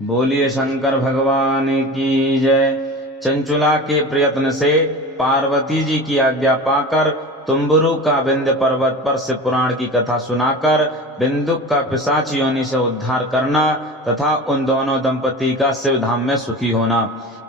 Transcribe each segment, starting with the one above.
बोलिए शंकर भगवान की जय। चंचुला के प्रयत्न से पार्वती जी की आज्ञा पाकर तुम्बुरु का विंध्य पर्वत पर शिव पुराण की कथा सुनाकर बिंदुक का पिशाच योनि से उद्धार करना तथा उन दोनों दंपति का शिव धाम में सुखी होना।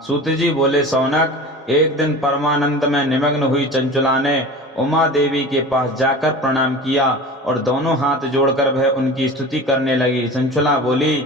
सूत जी बोले, सौनक, एक दिन परमानंद में निमग्न हुई चंचुला ने उमा देवी के पास जाकर प्रणाम किया और दोनों हाथ जोड़कर वह उनकी स्तुति करने लगी। चंचुला बोली,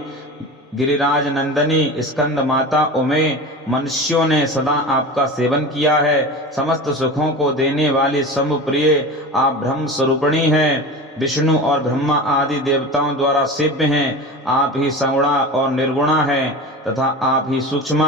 गिरिराज नंदनी स्कंद माता उमे, मनुष्यों ने सदा आपका सेवन किया है। समस्त सुखों को देने वाली शंभु प्रिय आप ब्रह्म स्वरूपिणी हैं। विष्णु और ब्रह्मा आदि देवताओं द्वारा सेव्य हैं। आप ही सगुणा और निर्गुणा हैं तथा आप ही सूक्ष्म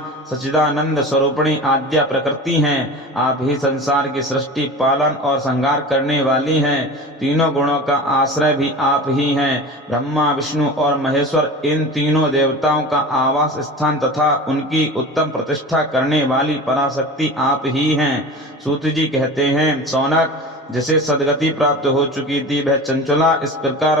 सच्चिदानंद स्वरूपिणी आद्या प्रकृति हैं। आप ही संसार की सृष्टि, पालन और संहार करने वाली हैं। तीनों गुणों का आश्रय भी आप ही हैं। ब्रह्मा, विष्णु और महेश्वर इन तीनों देवताओं का आवास स्थान तथा उनकी उत्तम प्रतिष्ठा करने वाली पराशक्ति आप ही हैं। सूत जी कहते हैं, सौनक, जिसे सदगति प्राप्त हो चुकी थी वह चंचुला इस प्रकार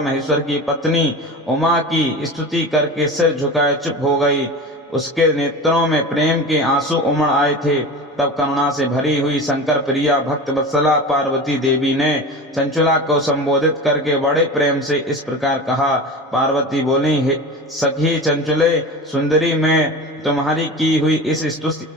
महेश्वर की पत्नी उमा की स्तुति करके सिर झुकाए चुप हो गई। उसके नेत्रों में प्रेम के आंसू उमड़ आए थे। तब करुणा से भरी हुई शंकर प्रिया भक्त वत्सला पार्वती देवी ने चंचुला को संबोधित करके बड़े प्रेम से इस प्रकार कहा। पार्वती बोली, हे सखी चंचुले सुंदरी, मैं तुम्हारी की हुई इस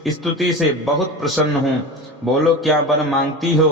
स्तुति से बहुत प्रसन्न हूँ। बोलो, क्या वर मांगती हो?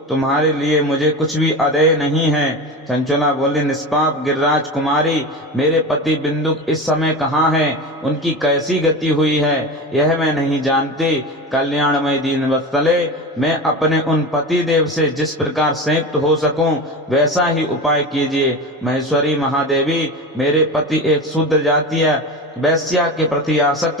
तुम्हारे लिए मुझे कुछ भी अदेय नहीं है। चंचुला बोली, निष्पाप गिरिराज कुमारी, मेरे पति बिंदुक इस समय कहाँ हैं? उनकी कैसी गति हुई है यह मैं नहीं जानती। कल्याणमय दीन वत्सले, मैं अपने उन पति देव से जिस प्रकार संयुक्त हो सकूं वैसा ही उपाय कीजिए। महेश्वरी महादेवी, मेरे पति एक शूद्र जातीय वैश्या के प्रति आसक्त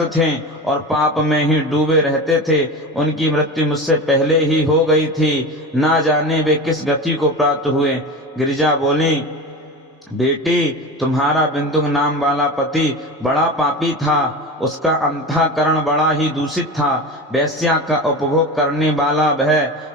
थे और पाप में ही डूबे रहते थे। उनकी मृत्यु मुझसे पहले ही हो गई थी। ना जाने वे किस गति को प्राप्त हुए। गिरिजा बोली, बेटी, तुम्हारा बिंदुक नाम वाला पति बड़ा पापी था। उसका अंतःकरण बड़ा ही दूषित था। वैश्या का उपभोग करने वाला वह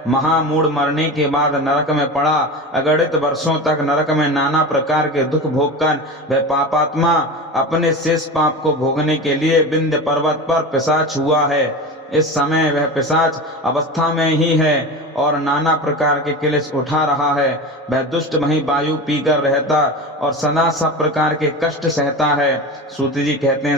महामूढ़ मरने के बाद नरक में पड़ा। अगणित वर्षों तक नरक में नाना प्रकार के दुख भोगकर वह पापात्मा अपने शेष पाप को भोगने के लिए विंध्य पर्वत पर पिशाच हुआ है। इस समय वह पिशाच अवस्था में ही है और नाना प्रकार के क्लेश उठा रहा है। वह दुष्ट वहीं वायु पीकर रहता और सदा सब प्रकार के कष्ट सहता है। सूत जी कहते हैं,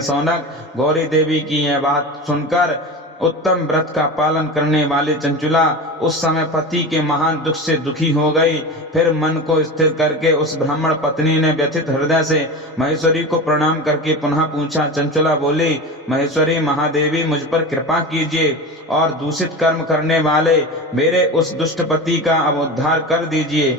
सौनक, गौरी देवी की यह बात सुनकर उत्तम व्रत का पालन करने वाली चंचुला उस समय पति के महान दुख से दुखी हो गई। फिर मन को स्थिर करके उस ब्राह्मण पत्नी ने व्यथित हृदय से महेश्वरी को प्रणाम करके पुनः पूछा। चंचुला बोली, महेश्वरी महादेवी, मुझ पर कृपा कीजिए और दूषित कर्म करने वाले मेरे उस दुष्ट पति का अब उद्धार कर दीजिए।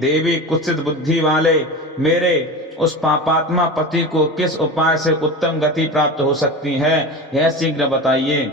देवी, कुत्सित बुद्धि वाले मेरे उस पापात्मा पति को किस उपाय से उत्तम गति प्राप्त हो सकती है, यह शीघ्र बताइए।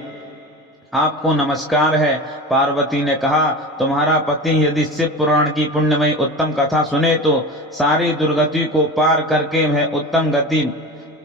आपको नमस्कार है। पार्वती ने कहा, तुम्हारा पति यदि शिव पुराण की पुण्यमयी उत्तम कथा सुने तो सारी दुर्गति को पार करके वह उत्तम गति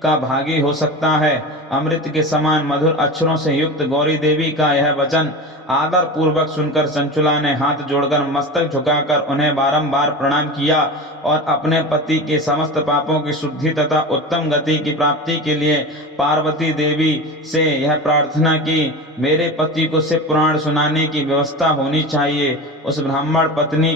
का भागी हो सकता है। अमृत के समान मधुर अक्षरों से युक्त गौरी देवी का यह वचन आदर पूर्वक सुनकर चंचुला ने हाथ जोड़कर मस्तक झुकाकर उन्हें बारंबार प्रणाम किया और अपने पति के समस्त पापों की शुद्धि तथा उत्तम गति की प्राप्ति के लिए पार्वती देवी से यह प्रार्थना की, मेरे पति को शिव पुराण सुनाने की व्यवस्था होनी चाहिए। उस ब्राह्मण पत्नी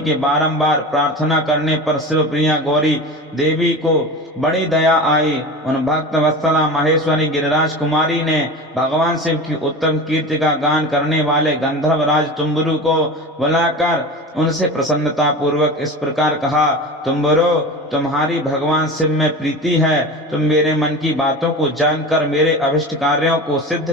के बारंबार प्रार्थना करने पर शिव प्रिया गौरी देवी को बड़ी दया आई। उन भक्त वत्सला महेश्वरी गिरिराज कुमारी ने भगवान शिव की उत्तम कीर्ति का गान करने वाले गंधर्व राज तुम्बुरु को बुलाकर उनसे प्रसन्नता पूर्वक इस प्रकार कहा, तुम्बुरो, तुम्हारी भगवान शिव में प्रीति है। तुम मेरे मन की बातों को जानकर मेरे अभिष्ट कार्यों को सिद्ध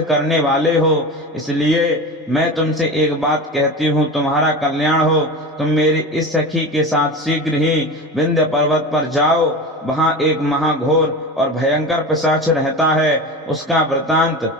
करने वाले हो। इसलिए मैं तुमसे एक बात कहती हूँ, तुम्हारा कल्याण हो। तुम मेरी इस सखी के साथ शीघ्र ही विंध्य पर्वत पर जाओ। वहाँ एक महाघोर और भयंकर पिशाच रहता है। उसका वृतांत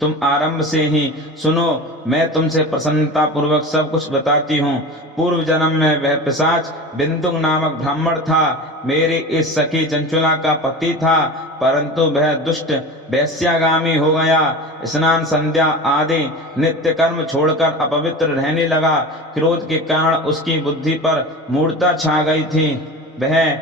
तुम आरंभ से ही सुनो। मैं तुमसे प्रसन्नता पूर्वक सब कुछ बताती हूँ। पूर्व जन्म में वह पिशाच बिंदुक नामक ब्राह्मण था। मेरी इस सखी चंचुला का पति था, परंतु वह दुष्ट वैश्यागामी हो गया। स्नान, संध्या आदि नित्य कर्म छोड़कर अपवित्र रहने लगा। क्रोध के कारण उसकी बुद्धि पर मूढ़ता छा गई थी। वह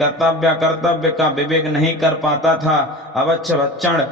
कर्तव्य का विवेक नहीं कर पाता था। अवच्य भक्षण,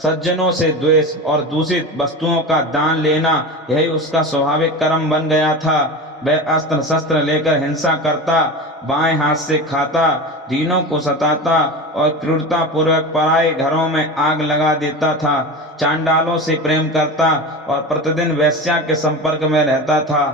सज्जनों से द्वेष और दूषित वस्तुओं का दान लेना, यही उसका स्वाभाविक कर्म बन गया था। वह अस्त्र शस्त्र लेकर हिंसा करता, बाएं हाथ से खाता, दीनों को सताता और क्रूरता पूर्वक पराये घरों में आग लगा देता था। चांडालों से प्रेम करता और प्रतिदिन वेश्या के संपर्क में रहता था।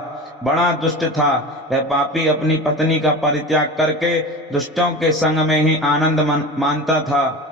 बड़ा दुष्ट था वह पापी। अपनी पत्नी का परित्याग करके दुष्टों के संग में ही आनंद मानता था।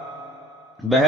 वह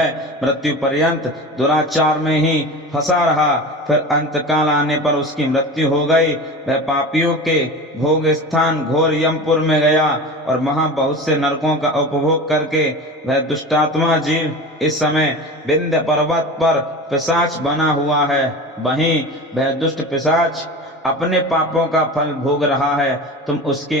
मृत्यु पर्यंत दुराचार में ही फंसा रहा। फिर अंतकाल आने पर उसकी मृत्यु हो गई। वह पापियों के भोग स्थान घोर यमपुर में गया और वहां बहुत से नरकों का उपभोग करके वह दुष्टात्मा जीव इस समय विंध्य पर्वत पर पिशाच बना हुआ है। वहीं वह दुष्ट पिशाच अपने पापों का फल भोग रहा है। तुम उसके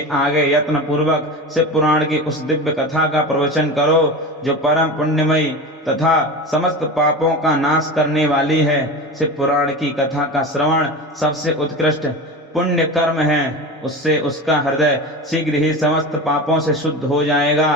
आगे यत्न पूर्वक शिव पुराण की उस दिव्य कथा का प्रवचन करो जो परम पुण्यमयी तथा समस्त पापों का नाश करने वाली है। शिव पुराण की कथा का श्रवण सबसे उत्कृष्ट पुण्य कर्म है। उससे उसका हृदय शीघ्र ही समस्त पापों से शुद्ध हो जाएगा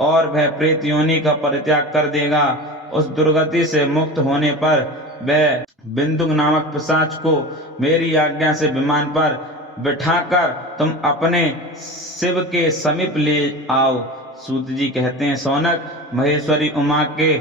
और वह प्रेत योनि का परित्याग कर देगा। उस दुर्गति से मुक्त होने पर वह बिंदुक नामक पिशाच को मेरी आज्ञा से विमान पर बिठाकर तुम अपने शिव के समीप ले आओ। सूत जी कहते हैं, सौनक, महेश्वरी उमा के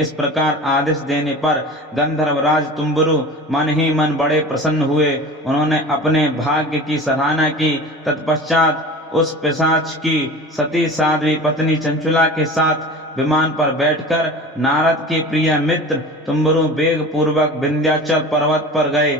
इस प्रकार आदेश देने पर गंधर्वराज तुम्बुरु मन ही मन बड़े प्रसन्न हुए। उन्होंने अपने भाग्य की सराहना की। तत्पश्चात उस पिशाच की सती साध्वी पत्नी चंचुला के साथ विमान पर बैठकर नारद के प्रिय मित्र तुम्बुरु वेग पूर्वक विंध्याचल पर्वत पर गए,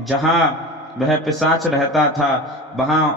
जहां वह पिशाच रहता था। वहां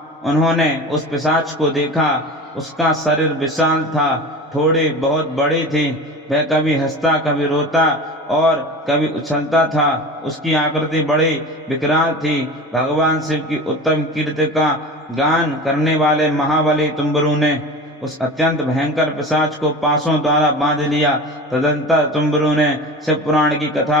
उन्होंने उस पिशाच को देखा। उसका शरीर विशाल था, ठोड़ी बहुत बड़ी थी। वह कभी हंसता, कभी रोता और कभी उछलता था। उसकी आकृति बड़ी विकराल थी। भगवान शिव की उत्तम कीर्ति का गान करने वाले महाबली तुम्बुरु ने उस अत्यंत भयंकर पिशाच को पासों द्वारा बांध लिया। तदंतर तुम्बुरु ने शिव पुराण की कथा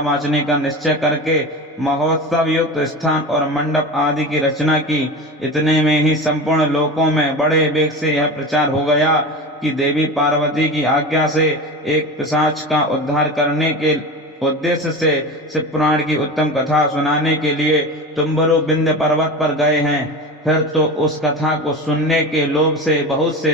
वाचने का निश्चय करके महोत्सव युक्त स्थान और मंडप आदि की रचना की। इतने में ही संपूर्ण लोकों में बड़े वेग से यह प्रचार हो गया कि देवी पार्वती की आज्ञा से एक पिशाच का उद्धार करने के उद्देश्य से शिव पुराण की उत्तम कथा सुनाने के लिए तुम्बुरु विंध्य पर्वत पर गए हैं। फिर तो उस कथा को सुनने के लोभ से बहुत से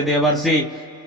देवर्षि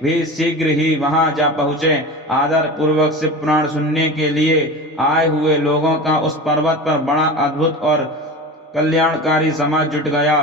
भी शीघ्र ही वहां जा पहुंचे। आदर पूर्वक शिव पुराण सुनने के लिए आए हुए लोगों का उस पर्वत पर बड़ा अद्भुत और कल्याणकारी समाज जुट गया।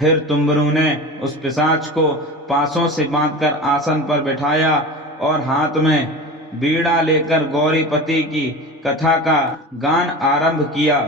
फिर तुम्बुरु ने उस पिशाच को पासों से बांधकर आसन पर बिठाया और हाथ में बीड़ा लेकर गौरीपति की कथा का गान आरंभ किया।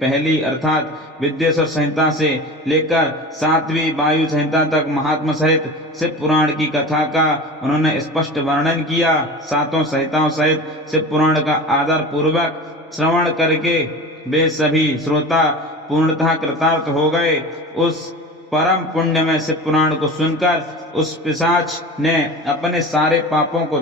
पहली अर्थात विद्येश्वर संहिता से लेकर 7वीं वायु संहिता तक महात्मा सहित शिव पुराण की कथा का उन्होंने स्पष्ट वर्णन किया। 7 संहिताओं सहित शिव पुराण का आदर पूर्वक श्रवण करके वे सभी श्रोता पूर्णतः कृतार्थ हो गए। उस परम पुण्य में शिव पुराण को सुनकर उस पिशाच ने अपने सारे पापों को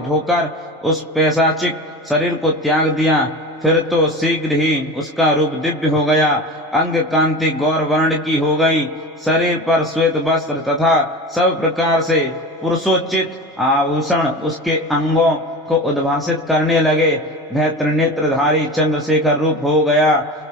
धोकर उस पैशाचिक शरीर को त्याग दिया। फिर तो शीघ्र ही उसका रूप दिव्य हो गया। अंग कांति गौर वर्ण की हो गई। शरीर पर श्वेत वस्त्र तथा सब प्रकार से पुरुषोचित आभूषण उसके अंगों को उद्भासित करने लगे। वह त्रिनेत्रधारी चंद्रशेखर रूप हो गया।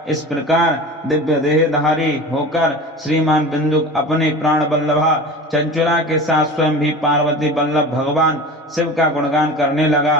इस प्रकार दिव्य देहधारी होकर श्रीमान बिंदुक अपने प्राण बल्लभा चंचुला के साथ स्वयं भी पार्वती बल्लभ भगवान शिव का गुणगान करने लगा।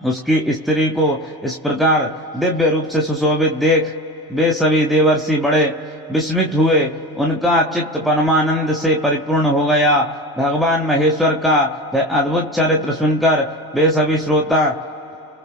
उसकी स्त्री को इस प्रकार दिव्य रूप से सुशोभित देख वे सभी देवर्षि बड़े विस्मित हुए। उनका चित्त परमानंद से परिपूर्ण हो गया। भगवान महेश्वर का वह अद्भुत चरित्र सुनकर वे सभी श्रोता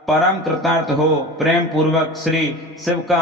परम कृतार्थ हो प्रेम पूर्वक श्री शिव का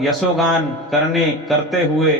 यशोगान करते हुए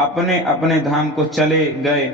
अपने अपने धाम को चले गए।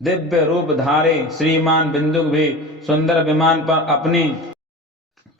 दिव्य रूप धारे श्रीमान बिंदुक भी सुंदर विमान पर अपनी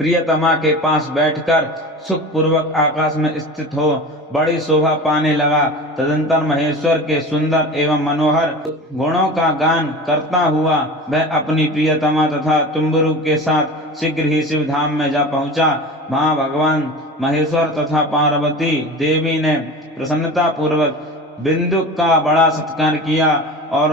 प्रियतमा के पास बैठकर सुख पूर्वक आकाश में स्थित हो बड़ी शोभा पाने लगा। तदंतर महेश्वर के सुंदर एवं मनोहर गुणों का गान करता हुआ वह अपनी प्रियतमा तथा तुम्बुरु के साथ शीघ्र ही शिव धाम में जा पहुंचा। वहां भगवान महेश्वर तथा पार्वती देवी ने प्रसन्नता पूर्वक बिंदुक का बड़ा सत्कार किया और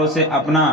उसे अपना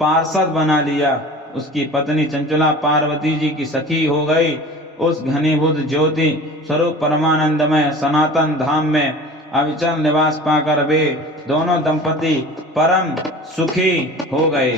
पार्षद बना लिया। उसकी पत्नी चंचला पार्वती जी की सखी हो गई। उस घनीभूत ज्योति स्वरूप परमानंदमय सनातन धाम में अविचल निवास पाकर वे दोनों दंपति परम सुखी हो गए।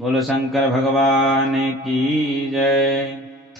बोलो शंकर भगवान की जय।